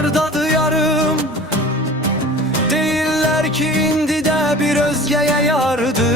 Hardadı yarım, deyirlər ki indi də bir özgəyə yardı.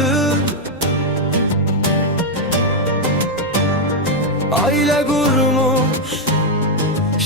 Ailə qurmuş,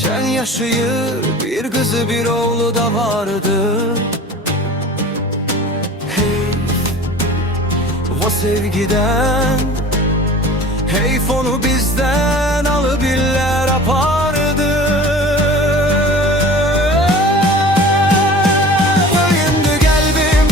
şən yaşayır, bir qızı bir oğlu da vardı. Heyf o sevgiden, heyf onu bizden alıp iller apardı. Öyündü qəlbim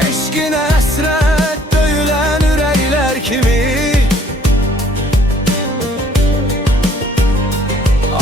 eşqinə əsrət, döyülən ürəklər kimi.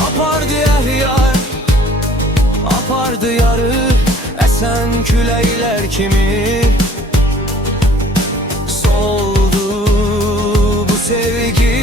Apardı yar, apardı yarı, esen küləklər kimi. Soldu bu sevgi,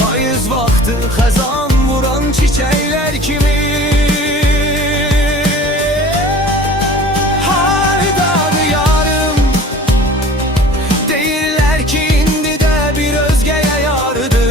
payız vaxtı xəzan vuran çiçəklər kimi. Hardadı yarım, deyirlər ki indi də bir özgəyə yardı.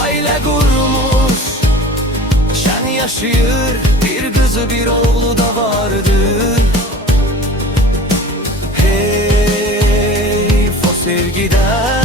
Ailə qurmuş, şən yaşayır, bir qızı bir oğlu da vardı. Heyf o sevgiden,